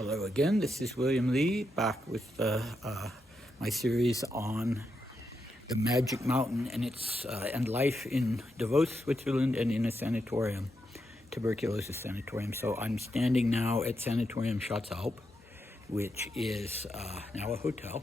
Hello again, this is William Lee back with my series on the Magic Mountain and its and life in Davos, Switzerland, and in a sanatorium, tuberculosis sanatorium. So I'm standing now at Sanatorium Schatzalp, which is now a hotel,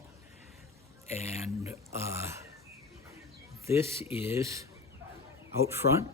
and this is out front,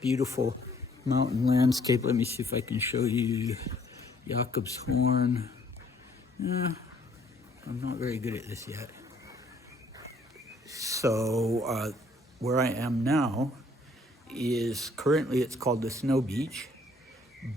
beautiful mountain landscape. Let me see if I can show you Jakobshorn. I'm not very good at this yet. So where I am now is currently it's called the Snow Beach,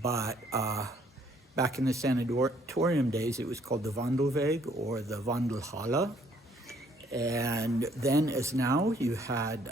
but back in the sanatorium days it was called the Wandelweg or the Wandelhalle. And then as now you had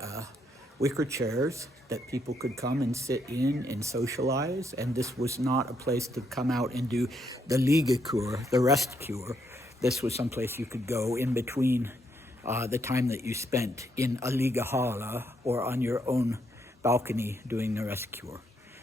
wicker chairs that people could come and sit in and socialize, and this was not a place to come out and do the Liegekur, the rest cure. This was someplace you could go in between the time that you spent in a Liegehalle or on your own balcony doing the rest cure.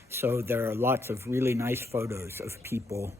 So there are lots of really nice photos of people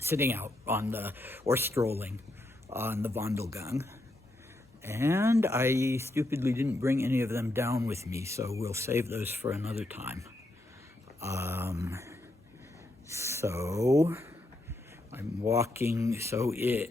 sitting out on the, or strolling on the Wandelgang. And I stupidly didn't bring any of them down with me, so we'll save those for another time. So I'm walking,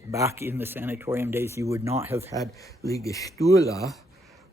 back in the sanatorium days, you would not have had Liegestühle,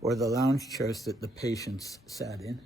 or the lounge chairs that the patients sat in,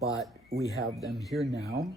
but we have them here now,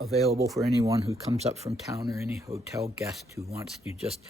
available for anyone who comes up from town or any hotel guest who wants to just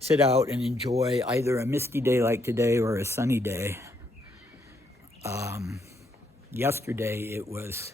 sit out and enjoy either a misty day like today or a sunny day. Yesterday it was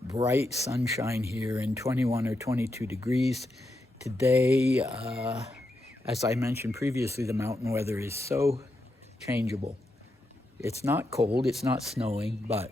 bright sunshine here and 21 or 22 degrees. Today, as I mentioned previously, the mountain weather is so changeable. It's not cold, it's not snowing, but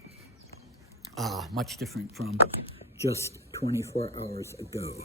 much different from just 24 hours ago.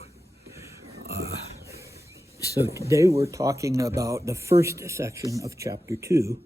So today we're talking about the first section of chapter 2.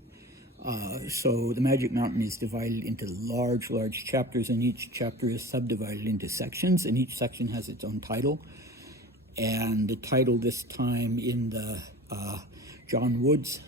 So the Magic Mountain is divided into large chapters, and each chapter is subdivided into sections, and each section has its own title. And the title this time in the John Wood's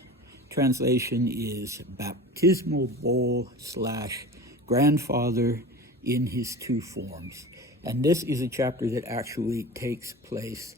translation is Baptismal Bowl / Grandfather in His Two Forms. And this is a chapter that actually takes place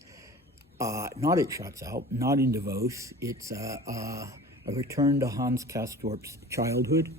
not at Schatzalp, not in Davos. It's a return to Hans Castorp's childhood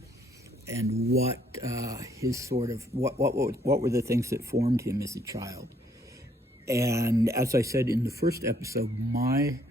and what his sort of what were the things that formed him as a child. And as I said in the first episode, my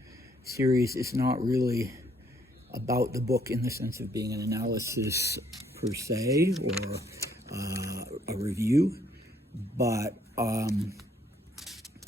series is not really about the book in the sense of being an analysis per se or a review, but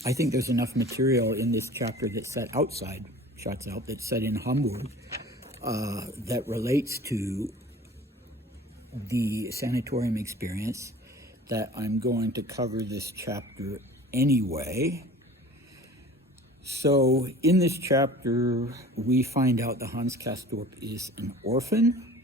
I think there's enough material in this chapter that's set outside Schatzalp, that's set in Hamburg, that relates to the sanatorium experience, that I'm going to cover this chapter anyway. So in this chapter, we find out that Hans Castorp is an orphan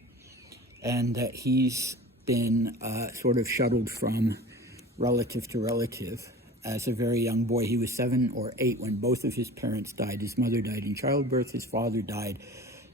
and that he's been sort of shuttled from relative to relative. As a very young boy, he was 7 or 8 when both of his parents died. His mother died in childbirth. His father died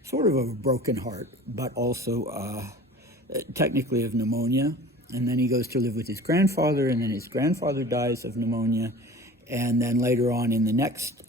sort of a broken heart, but also technically of pneumonia. And then he goes to live with his grandfather, and then his grandfather dies of pneumonia. And then later on in the next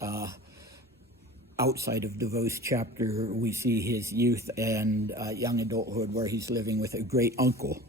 outside of Davos chapter, we see his youth and young adulthood where he's living with a great uncle.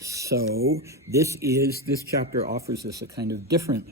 So this chapter offers us a kind of different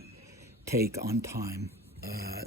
take on time.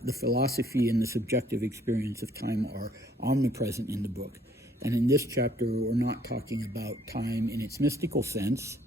The philosophy and the subjective experience of time are omnipresent in the book. And in this chapter, we're not talking about time in its mystical sense,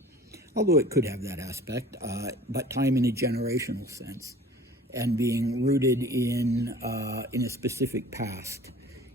although it could have that aspect, but time in a generational sense, and being rooted in a specific past,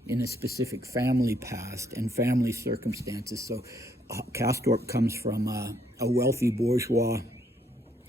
in a specific family past and family circumstances. So Castorp comes from a wealthy bourgeois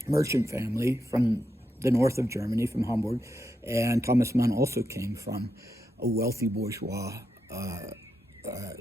merchant family from the north of Germany, from Hamburg, and Thomas Mann also came from a wealthy bourgeois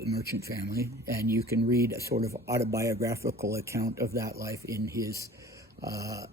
merchant family, and you can read a sort of autobiographical account of that life in his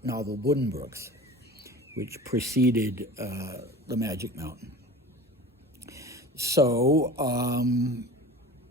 novel Buddenbrooks. which preceded the Magic Mountain. So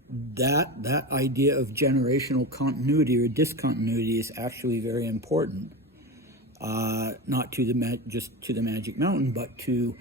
that idea of generational continuity or discontinuity is actually very important, not to just to the Magic Mountain, but to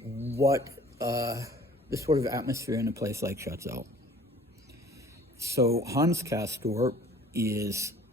what the sort of atmosphere in a place like Schatzau. So Hans Castorp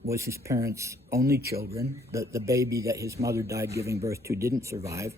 was his parents' only children. The baby that his mother died giving birth to didn't survive.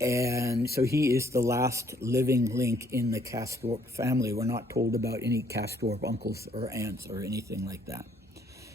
And so he is the last living link in the Castorp family. We're not told about any Castorp uncles or aunts or anything like that.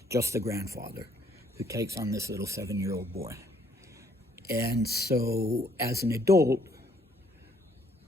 Just the grandfather, who takes on this little 7-year-old boy. And so as an adult,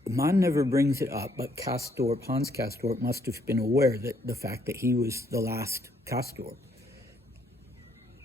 Mann never brings it up, but Hans Castorp must have been aware that the fact that he was the last Castorp.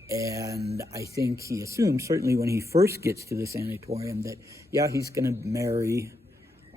And I think he assumes, certainly when he first gets to the sanatorium, that, yeah, he's going to marry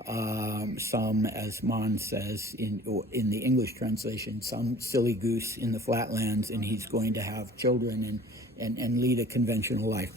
some, as Mann says in the English translation, some silly goose in the flatlands, and he's going to have children and lead a conventional life.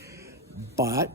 But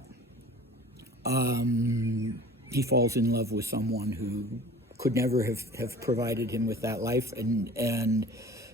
he falls in love with someone who could never have provided him with that life and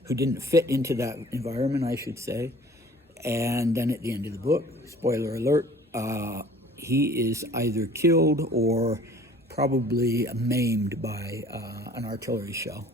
who didn't fit into that environment, I should say. And then at the end of the book, spoiler alert, he is either killed or probably maimed by an artillery shell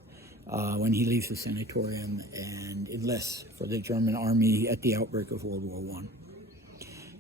when he leaves the sanatorium and enlists for the German army at the outbreak of World War I.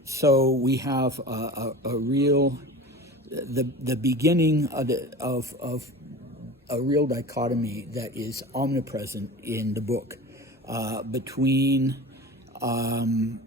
So we have a real, the beginning of a real dichotomy that is omnipresent in the book between Hans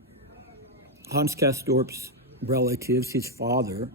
Castorp's relatives, his father,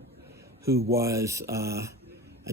who was a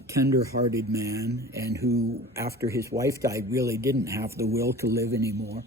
tender-hearted man and who, after his wife died, really didn't have the will to live anymore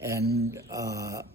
and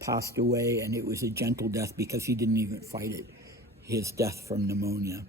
passed away, and it was a gentle death because he didn't even fight it, his death from pneumonia.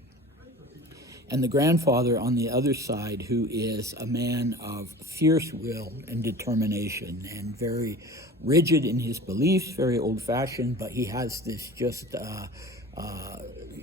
And the grandfather on the other side, who is a man of fierce will and determination and very rigid in his beliefs, very old-fashioned, but he has this just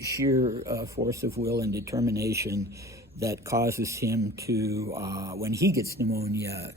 sheer force of will and determination that causes him to, when he gets pneumonia,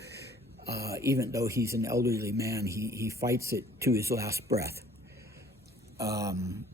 even though he's an elderly man, he fights it to his last breath. And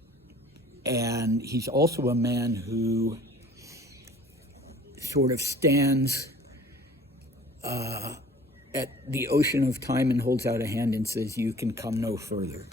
he's also a man who sort of stands at the ocean of time and holds out a hand and says, "You can come no further."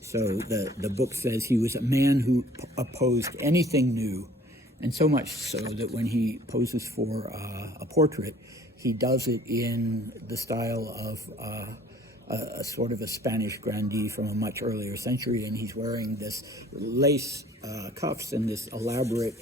So the book says he was a man who opposed anything new, and so much so that when he poses for a portrait, he does it in the style of a sort of a Spanish grandee from a much earlier century, and he's wearing this lace cuffs and this elaborate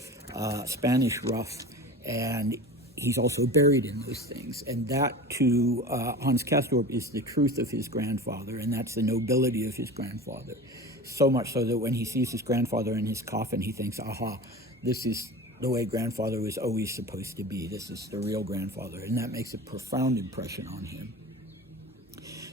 Spanish ruff, and he's also buried in those things. And that, to Hans Castorp, is the truth of his grandfather, and that's the nobility of his grandfather. So much so that when he sees his grandfather in his coffin, he thinks, aha, this is the way grandfather was always supposed to be. This is the real grandfather, and that makes a profound impression on him.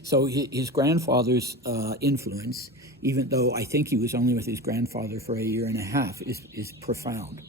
So his grandfather's influence, even though I think he was only with his grandfather for a year and a half, is profound.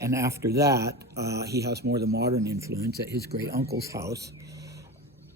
And after that, he has more the modern influence at his great-uncle's house.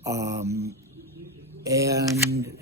And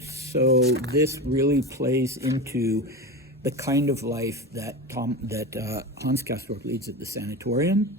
so this really plays into the kind of life that Hans Castorp leads at the sanatorium,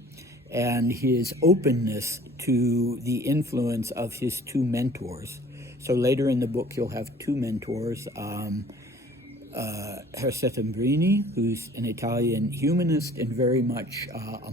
and his openness to the influence of his two mentors. So later in the book, you'll have two mentors, Herr Settembrini, who's an Italian humanist and very much a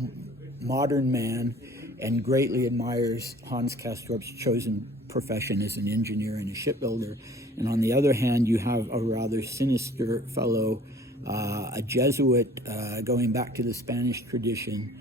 modern man and greatly admires Hans Castorp's chosen profession as an engineer and a shipbuilder. And on the other hand, you have a rather sinister fellow, a Jesuit going back to the Spanish tradition,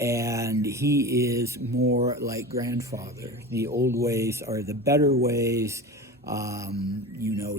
and he is more like grandfather. The old ways are the better ways.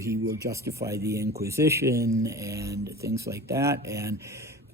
He will justify the Inquisition and things like that. And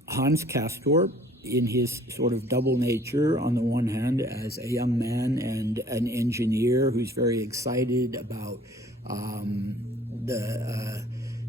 Hans Castorp, in his sort of double nature, on the one hand, as a young man and an engineer who's very excited about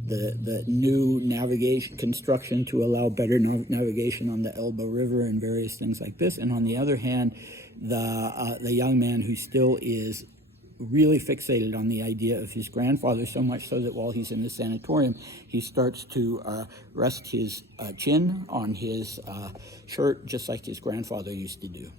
the new navigation construction to allow better navigation on the Elbe River and various things like this. And on the other hand, the young man who still is really fixated on the idea of his grandfather, so much so that while he's in the sanatorium, he starts to rest his chin on his shirt, just like his grandfather used to do.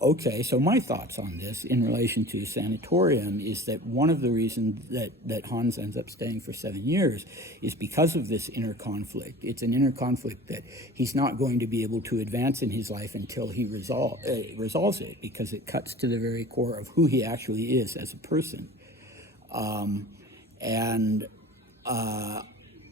Okay, so my thoughts on this in relation to Sanatorium is that one of the reasons that Hans ends up staying for 7 years is because of this inner conflict. It's an inner conflict that he's not going to be able to advance in his life until he resolves it, because it cuts to the very core of who he actually is as a person.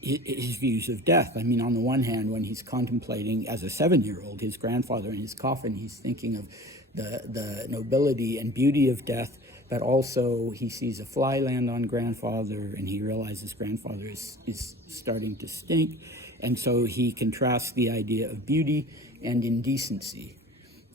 His views of death. I mean, on the one hand, when he's contemplating as a 7-year-old his grandfather in his coffin, he's thinking of the nobility and beauty of death, but also he sees a fly land on grandfather and he realizes grandfather is starting to stink, and so he contrasts the idea of beauty and indecency.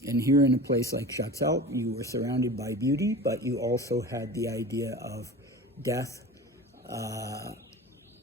And here in a place like Schatzalp, you were surrounded by beauty, but you also had the idea of death,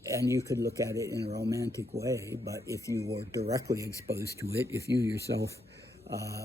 and you could look at it in a romantic way, but if you were directly exposed to it, if you yourself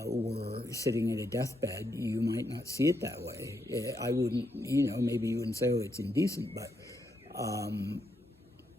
were sitting at a deathbed, you might not see it that way. I wouldn't, maybe you wouldn't say, oh, it's indecent, but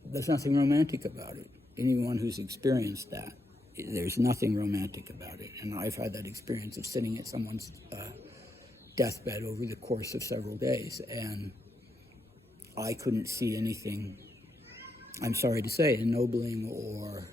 there's nothing romantic about it. Anyone who's experienced that, there's nothing romantic about it. And I've had that experience of sitting at someone's deathbed over the course of several days, and I couldn't see anything, I'm sorry to say, ennobling or,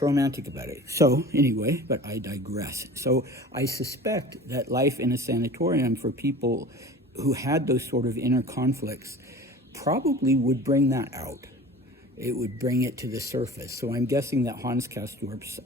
romantic about it. So anyway, but I digress. So I suspect that life in a sanatorium for people who had those sort of inner conflicts probably would bring that out. It would bring it to the surface. So I'm guessing that Hans Castorp's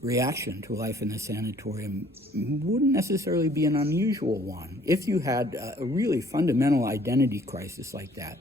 reaction to life in a sanatorium wouldn't necessarily be an unusual one. If you had a really fundamental identity crisis like that,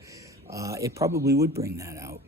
it probably would bring that out.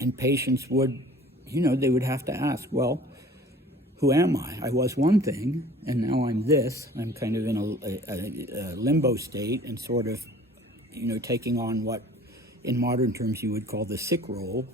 And patients would, they would have to ask, well, who am I? I was one thing, and now I'm this. I'm kind of in a limbo state and sort of, taking on what in modern terms you would call the sick role.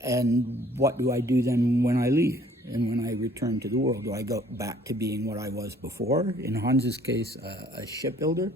And what do I do then when I leave? And when I return to the world, do I go back to being what I was before? In Hans's case, a shipbuilder,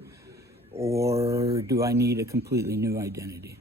or do I need a completely new identity?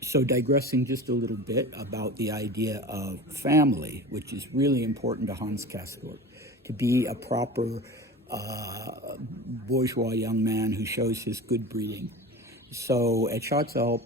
So digressing just a little bit about the idea of family, which is really important to Hans Castorp, to be a proper bourgeois young man who shows his good breeding. So at Schatzalp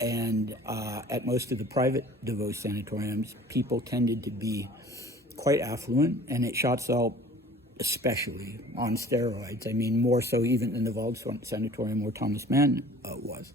and at most of the private Davos sanatoriums, people tended to be quite affluent, and at Schatzalp especially on steroids. I mean, more so even in the Wald sanatorium where Thomas Mann was.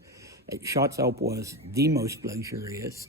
Schatzalp was the most luxurious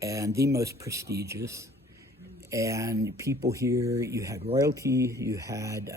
and the most prestigious, and people here, you had royalty, you had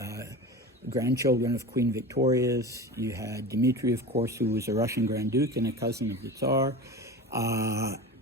grandchildren of Queen Victoria's, you had Dmitri, of course, who was a Russian Grand Duke and a cousin of the Tsar,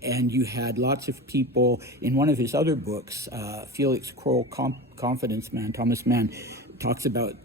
and you had lots of people. In one of his other books, Felix Kroll, Confidence Man, Thomas Mann, talks about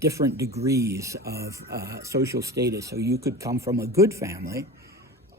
different degrees of social status. So you could come from a good family,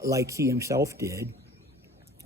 like he himself did,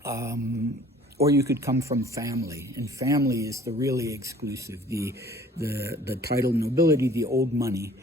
or you could come from family, and family is the really exclusive, the titled nobility, the old money,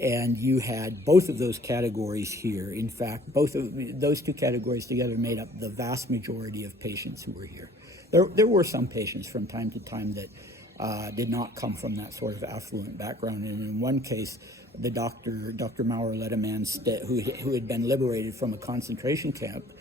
and you had both of those categories here. In fact, both of those two categories together made up the vast majority of patients who were here. There were some patients from time to time that did not come from that sort of affluent background, and in one case, the Dr. Maurer let a man who had been liberated from a concentration camp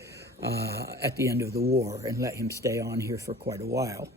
at the end of the war and let him stay on here for quite a while.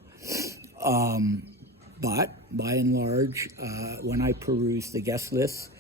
But by and large, when I peruse the guest lists,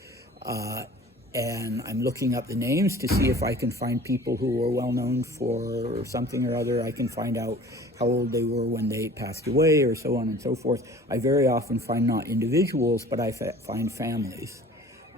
and I'm looking up the names to see if I can find people who were well known for something or other, I can find out how old they were when they passed away, or so on and so forth. I very often find not individuals, but I find families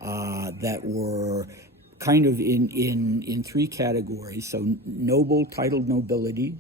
that were kind of in three categories. So noble, titled nobility,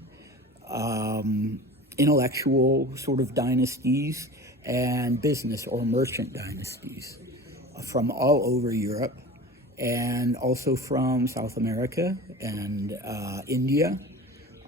intellectual sort of dynasties, and business or merchant dynasties. from all over Europe, and also from South America and India.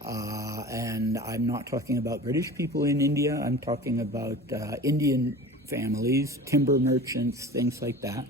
And I'm not talking about British people in India, I'm talking about Indian families, timber merchants, things like that.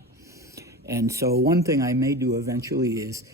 And so one thing I may do eventually is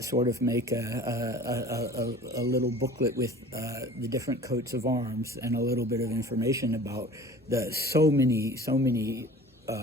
sort of make a little booklet with the different coats of arms and a little bit of information about the so many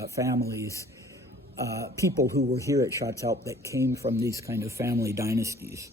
families, people who were here at Schatzalp that came from these kind of family dynasties.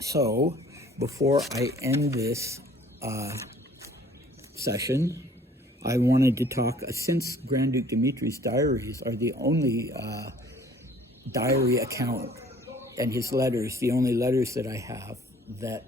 So before I end this session, I wanted to talk, since Grand Duke Dimitri's diaries are the only diary account, and his letters, the only letters that I have that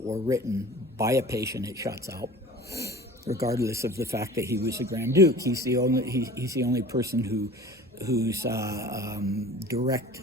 were written by a patient at Schatzalp, regardless of the fact that he was a Grand Duke. He's the only person whose direct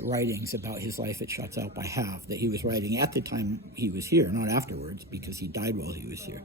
writings about his life at Schatzalp I have, that he was writing at the time he was here, not afterwards, because he died while he was here.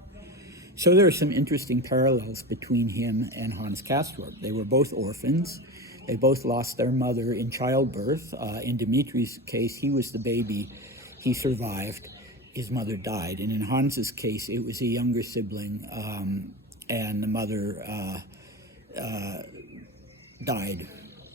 So there are some interesting parallels between him and Hans Castorp. They were both orphans. They both lost their mother in childbirth. In Dimitri's case, he was the baby. He survived. His mother died. And in Hans's case, it was a younger sibling, and the mother died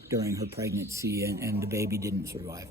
during her pregnancy, and the baby didn't survive.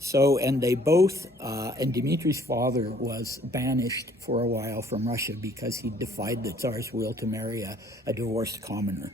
So, and they both, and Dimitri's father was banished for a while from Russia because he defied the Tsar's will to marry a divorced commoner.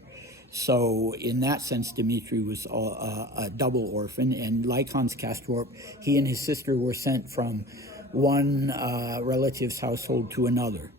So in that sense, Dimitri was a double orphan, and like Hans Castorp, he and his sister were sent from one relative's household to another.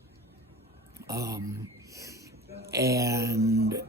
And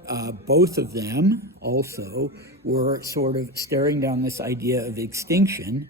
both of them also were sort of staring down this idea of extinction,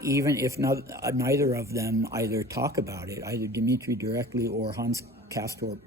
even if neither of them either talk about it, either Dimitri directly or Hans Castorp,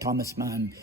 Thomas Mann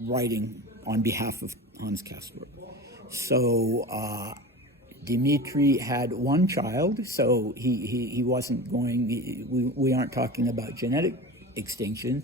writing on behalf of Hans Castorp. So Dimitri had one child, so he wasn't going, we aren't talking about genetic extinction,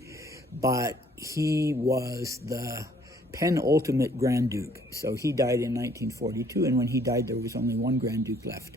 but he was the penultimate Grand Duke. So he died in 1942, and when he died, there was only one Grand Duke left,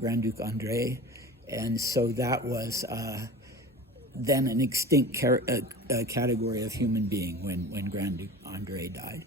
Grand Duke André. And so that was then an extinct category of human being when Grand Duke André died.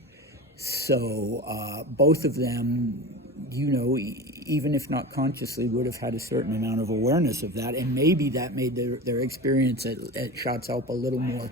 So both of them, you know, even if not consciously, would have had a certain amount of awareness of that, and maybe that made their experience at Schatzalp a little more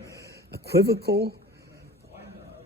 equivocal,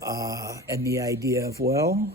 and the idea of, well,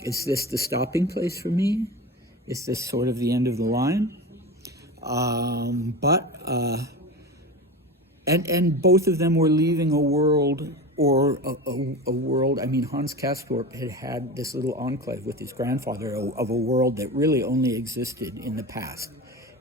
is this the stopping place for me? Is this sort of the end of the line? And both of them were leaving a world, or a world, I mean, Hans Castorp had this little enclave with his grandfather of a world that really only existed in the past.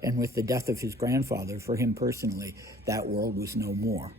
And with the death of his grandfather, for him personally, that world was no more.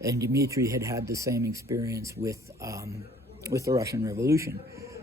And Dimitri had the same experience with the Russian Revolution.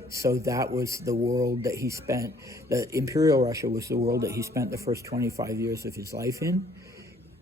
So that was the world that he spent, the Imperial Russia was the world that he spent the first 25 years of his life in,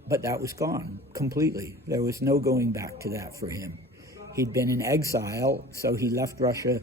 but that was gone completely. There was no going back to that for him. He'd been in exile, so he left Russia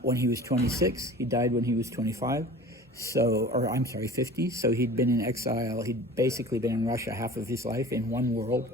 when he was 26. He died when he was 25. So, or I'm sorry, 50. So he'd been in exile. He'd basically been in Russia half of his life in one world.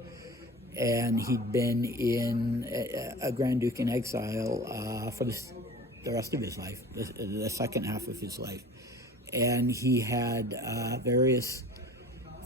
And he'd been in a Grand Duke in exile for the rest of his life, the second half of his life. And he had various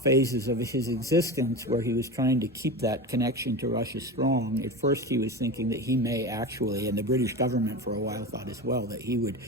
phases of his existence where he was trying to keep that connection to Russia strong. At first he was thinking that he may actually, and the British government for a while thought as well, that he would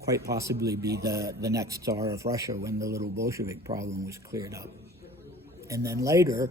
quite possibly be the next Tsar of Russia when the little Bolshevik problem was cleared up. And then later,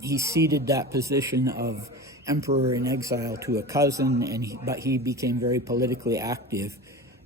he ceded that position of emperor in exile to a cousin, but he became very politically active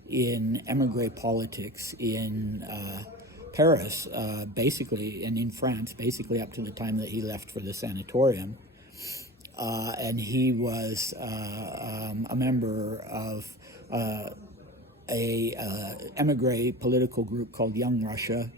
in emigre politics in Paris, basically, and in France, basically up to the time that he left for the Sanatorium. And he was a member of a emigre political group called Young Russia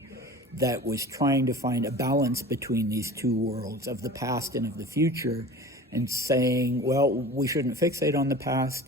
that was trying to find a balance between these two worlds, of the past and of the future. and saying, well, we shouldn't fixate on the past.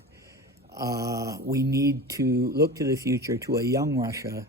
We need to look to the future, to a young Russia.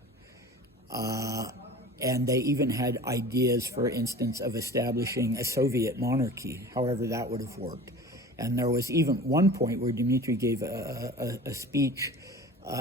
And they even had ideas, for instance, of establishing a Soviet monarchy, however that would have worked. And there was even one point where Dmitri gave a speech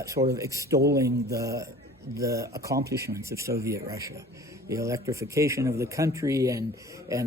sort of extolling the accomplishments of Soviet Russia, the electrification of the country, and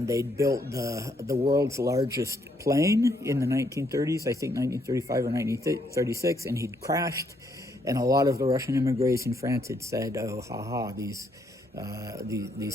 they'd built the world's largest plane in the 1930s, I think 1935 or 1936, and he'd crashed. And a lot of the Russian immigrants in France had said, oh, these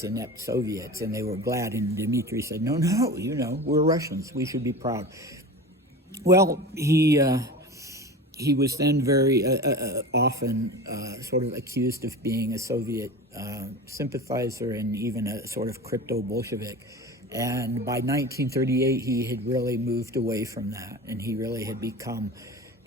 inept Soviets, and they were glad. And Dmitri said, no, we're Russians. We should be proud. Well, he was then very often sort of accused of being a Soviet sympathizer and even a sort of crypto-Bolshevik. And by 1938, he had really moved away from that, and he really had become,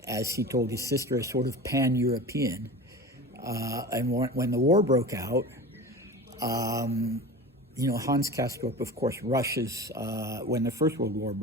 as he told his sister, a sort of pan-European. And when the war broke out, Hans Castorp, of course, rushes, when the First World War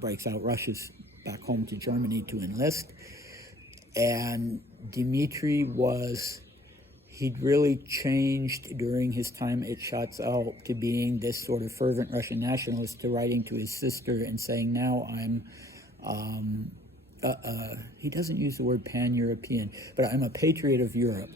breaks out, rushes back home to Germany to enlist. And Dmitri he'd really changed during his time at Schatzalp to being this sort of fervent Russian nationalist, to writing to his sister and saying, now I'm, he doesn't use the word pan-European, but I'm a patriot of Europe.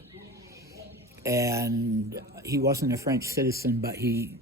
And he wasn't a French citizen, but he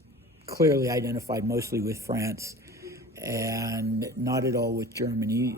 clearly identified mostly with France and not at all with Germany.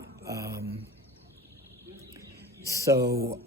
So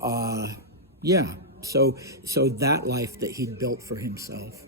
that life that he'd built for himself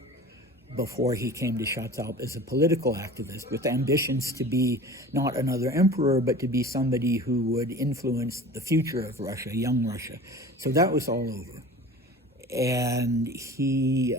before he came to Schatzalp as a political activist, with ambitions to be not another emperor, but to be somebody who would influence the future of Russia, young Russia. So that was all over. And he,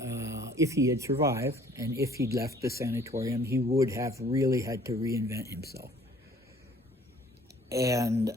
if he had survived, and if he'd left the sanatorium, he would have really had to reinvent himself. And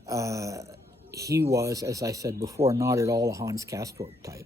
he was, as I said before, not at all a Hans Castorp type.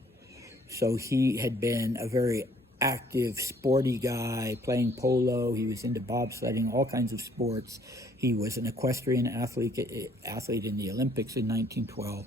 So he had been a very active, sporty guy, playing polo. He was into bobsledding, all kinds of sports. He was an equestrian athlete in the Olympics in 1912.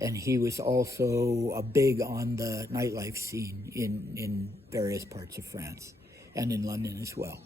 And he was also big on the nightlife scene in various parts of France and in London as well.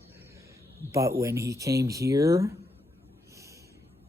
But when he came here,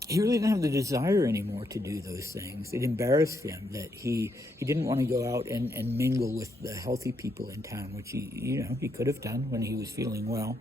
he really didn't have the desire anymore to do those things. It embarrassed him that he didn't want to go out and mingle with the healthy people in town, which he could have done when he was feeling well.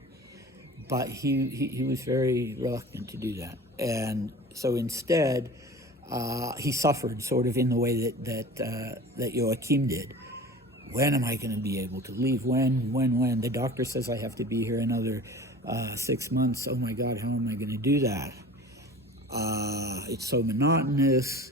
But he was very reluctant to do that. And so instead, he suffered sort of in the way that Joachim did. When am I going to be able to leave? When? The doctor says I have to be here another 6 months. Oh my God, how am I going to do that? It's so monotonous.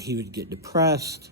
He would get depressed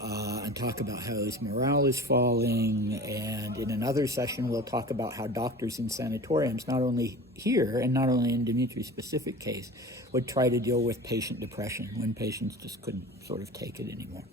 and talk about how his morale is falling. And in another session, we'll talk about how doctors in sanatoriums, not only here and not only in Dmitri's specific case, would try to deal with patient depression when patients just couldn't sort of take it anymore.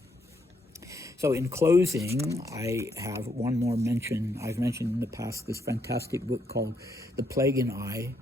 So in closing, I have one more mention. I've mentioned in the past this fantastic book called The Plague in Eye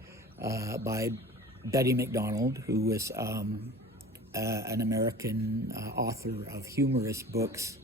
by Betty McDonald, who was an American author of humorous books.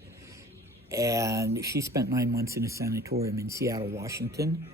And she spent 9 months in a sanatorium in Seattle, Washington.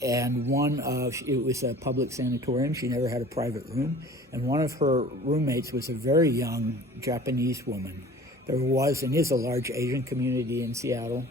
And it was a public sanatorium. She never had a private room. And one of her roommates was a very young Japanese woman. There was and is a large Asian community in Seattle.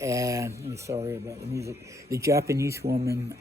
And I'm sorry about the music. The Japanese woman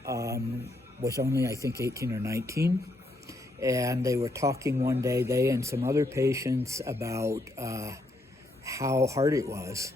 was only, I think, 18 or 19. And they were talking one day, they and some other patients, about how hard it was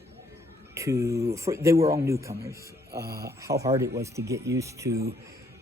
they were all newcomers, how hard it was to get used to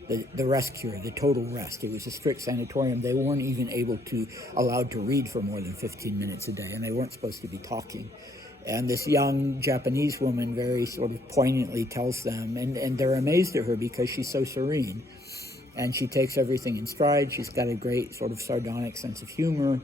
the rest cure, the total rest. It was a strict sanatorium. They weren't even allowed to read for more than 15 minutes a day, and they weren't supposed to be talking. And this young Japanese woman very sort of poignantly tells them, and they're amazed at her because she's so serene. And she takes everything in stride. She's got a great sort of sardonic sense of humor.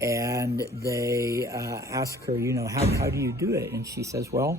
And they ask her, how do you do it? And she says, well,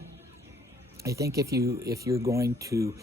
I think if you're going to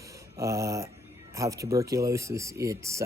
have tuberculosis, it's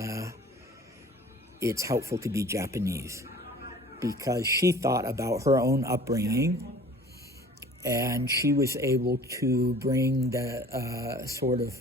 helpful to be Japanese, because she thought about her own upbringing, and she was able to bring the sort of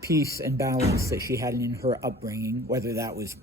peace and balance that she had in her upbringing, whether that was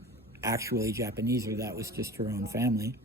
actually Japanese or that was just her own family.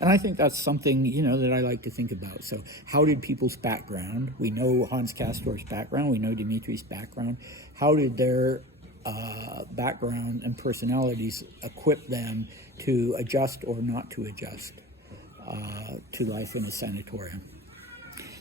And I think that's something, that I like to think about. So how did people's background, we know Hans Castor's background, we know Dimitri's background, how did their background and personalities equip them to adjust or not to adjust to life in a sanatorium?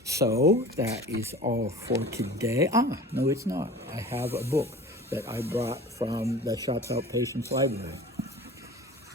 So that is all for today. No, it's not. I have a book that I brought from the Shots Outpatients Library.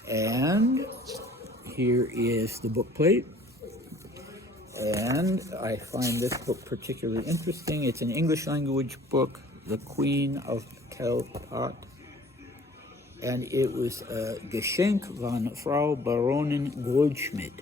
And here is the book plate. And I find this book particularly interesting. It's an English language book, The Queen of counterpart. And it was a Geschenk von Frau Baronin Goldschmidt.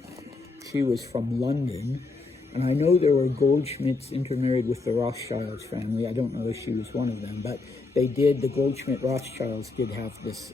She was from London. And I know there were Goldschmidts intermarried with the Rothschilds family. I don't know if she was one of them, but the Goldschmidt Rothschilds did have this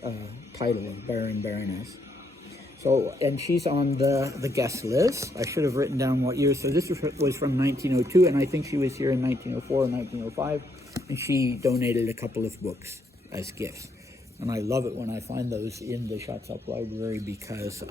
title of Baron, Baroness. So, and she's on the guest list. I should have written down what year. So this was from 1902, and I think she was here in 1904 and 1905, and she donated a couple of books as gifts. And I love it when I find those in the Shots Up Library, because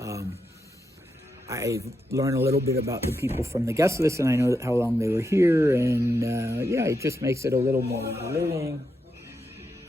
I learn a little bit about the people from the guest list, and I know how long they were here, and it just makes it a little more living.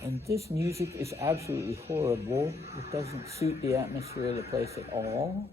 And this music is absolutely horrible. It doesn't suit the atmosphere of the place at all.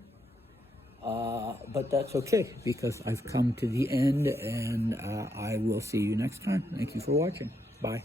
But that's okay, because I've come to the end, and I will see you next time. Thank you for watching. Bye.